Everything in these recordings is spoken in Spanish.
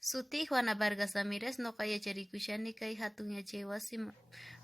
Suti Juana Vargas Ramirez noqa yacharikushani kay hatun yachay wasi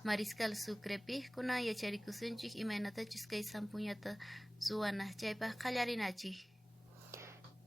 Mariscal Sucrepi kuna yacharikusunchik imaynatachus kay sampuñata suwana chaypaq qallarinachik.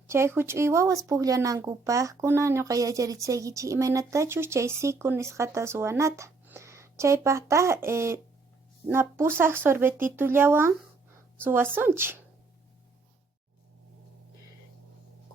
Chay huch'uy wawas pukllanankupaq kuna ñuqa yacharichisaykichik imaynatachus chay siku nisqata suwanata. Chaypaqtaq na pusaq sorbetitullawan suwasunchik.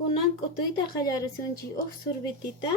Kunan q'utuyta qallarisunchik sorbetita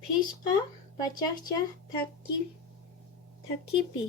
phishqa pachaqcha takipi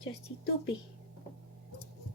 chasitupi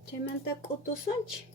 chaymanta q'utusunchik.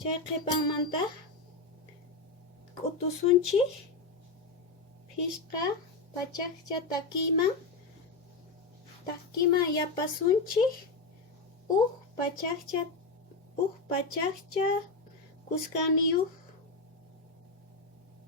Chay qhipanmanta q'utusunchik phishqa pachaqcha takiman yapasunchik pachaqcha kuskaniyuq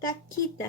takita.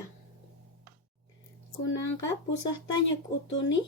Kunanqa pusaqtaña q'utuni,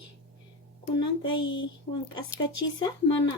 kunan kay wank'askachisa mana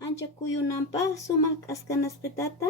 ancha kuyunanpaq sumaq k'askanasqitata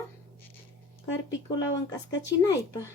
karpikulawan k'askachinaypaq.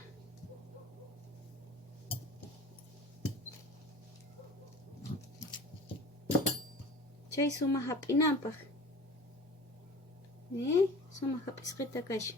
Chay sumaq hap'inanpaq. Sumaq hap'isqita kasha.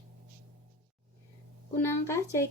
Kunanqa chay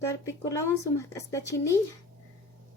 karpikulawan sumaq k'askachiniy.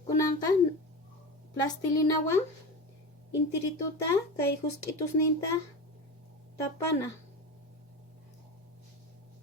Kunanqa plastilinawan intirituta kay husk'itusninta tapana.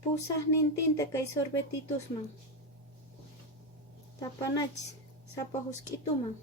Pusaqnintinta kay sorbetitusman tapanachis sapa husk'ituman.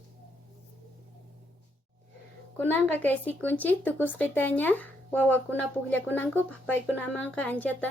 Kunanqa kay sikunchik tukusqitaña wawakuna pukllakunankupaq paykunamanqa anchata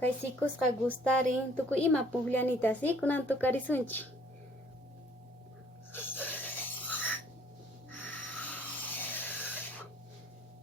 kay sikusqa gustarin tukuy ima pukllanita kunan tukarisunchik.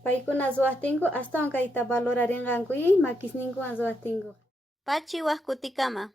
Paykuna suwaqtinku astawan kayta valorarinqanku makisninkuwan suwaqtinku. Pachiwaq kutikama.